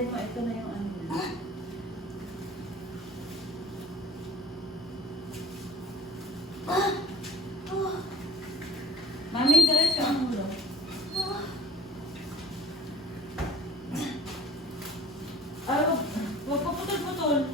Alin mo, ito na yung ano na. Mami, diretso ang ulo. Ay, huwag ko putol-putol.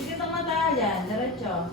Sige itong mata yan, diretso.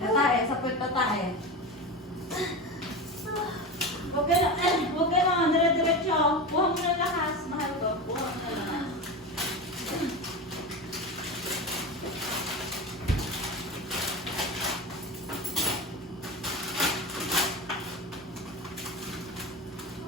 Tatae, sapit tatae. Huwag ka na, dire-diretso. Buha mo na lakas, mahal ko. Buha mo na lakas.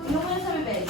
Ino mo na sa bibig.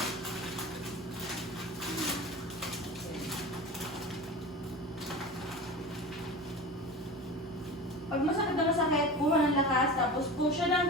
Pag masakit, buha ng lakas, tapos push siya lang.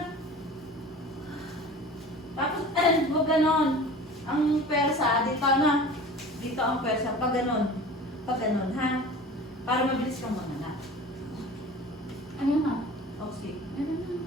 Tapos, huwag ganon. Ang persa, dito na. Dito ang persa. Pag ganon. Pag ganon, ha? Para mabilis kang mamana. Ano yun ma? Okay. Ano na?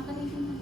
Nakalitin na.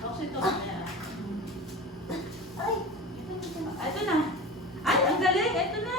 Okay, ito. Mamaya. Ay! Ito na. Ay, ang galing. Ito na.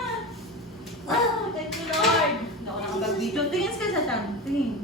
Oh, thank you, Lord. Hindi ako nakapag-video. Tingin ka sa tiyan. Tingin.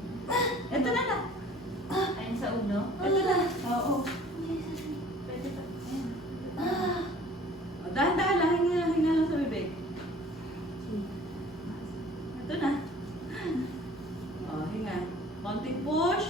Ito na na. Ayun sa ulo? Ito na. Oo. Pwede pa. O, dahan-dahan lang. Hinga lang sa bibig. Ito na. O, hinga. Konting push.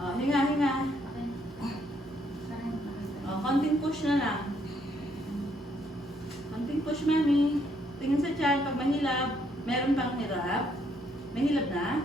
O, hinga. O, konting push na lang. Konting push, mami. Tingin sa tiyan. Pag mahilab, meron bang hirap? May hilab na?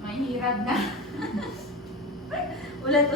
May hirap na. Ulat.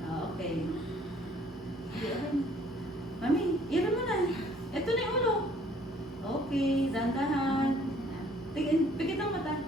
Okay. Mami, ira mo na. Ito na yung ulo. Okay, dahan-dahan. Pikit ang mata.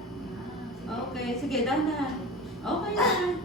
Okay, sige, dahan-dahan. Okay na.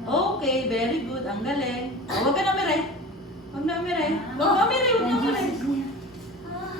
Okay, very good. Ang galing. Huwag ka na umire. Huwag na umire.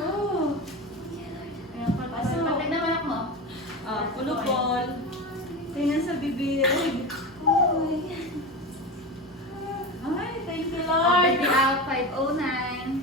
Oh. Pasok. Bakit na malak mo? Pulupol. Tingnan sa bibig. Ay, thank you, Lord. Baby out 509.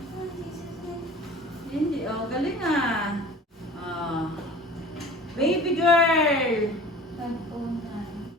Hindi, galing ah. Baby girl. 509.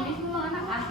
Bilis mo mga anak ah.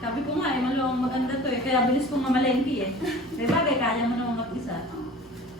Sabi ko nga, maluwang maganda to eh. Kaya bilis kong mamalengki eh. Diba, kaya mo na mga isa.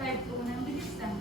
509. Bilis lang.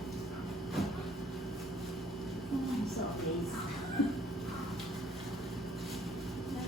So, please.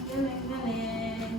Galing.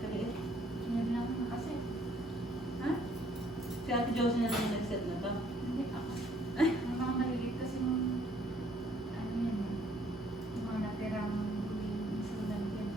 Kaliit. Yan lang na kasi. Ha? Si Ate Josie na lang nag-set na to. Hindi ako. Ay, ang mga maliliit kasi yung ano yan eh. Yung mga natirang sulan yan.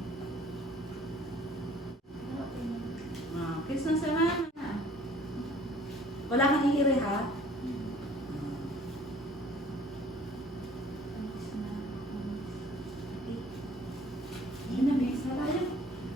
Pero okay na. Kiss na sa mama. Wala kang iiri ha? Bilis na. Hindi na, bilis na tayo.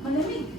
Malamig.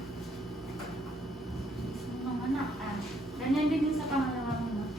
Bilis mo mga anak ah. Ganyan din yung sa pangalawa mo no?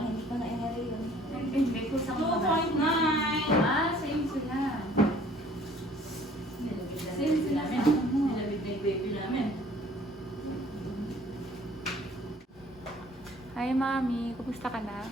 Hindi pa na inari yun. Hindi ko sa mga 2.9. Same sila. Same sila namin. Nilabit na yung baby namin. Hi, Mami. Kumusta ka na?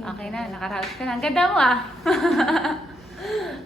Okay na, nakaraos ka na. Ang ganda mo ah!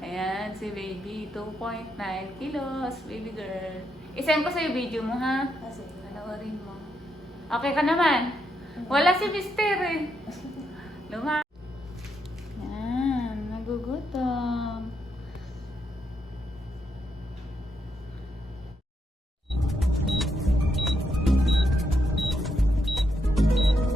Ayan, si baby. 2.9 kilos, baby girl. Isend ko sa'yo video mo, ha? Panoorin mo. Okay ka naman? Wala si Mister eh. Luma.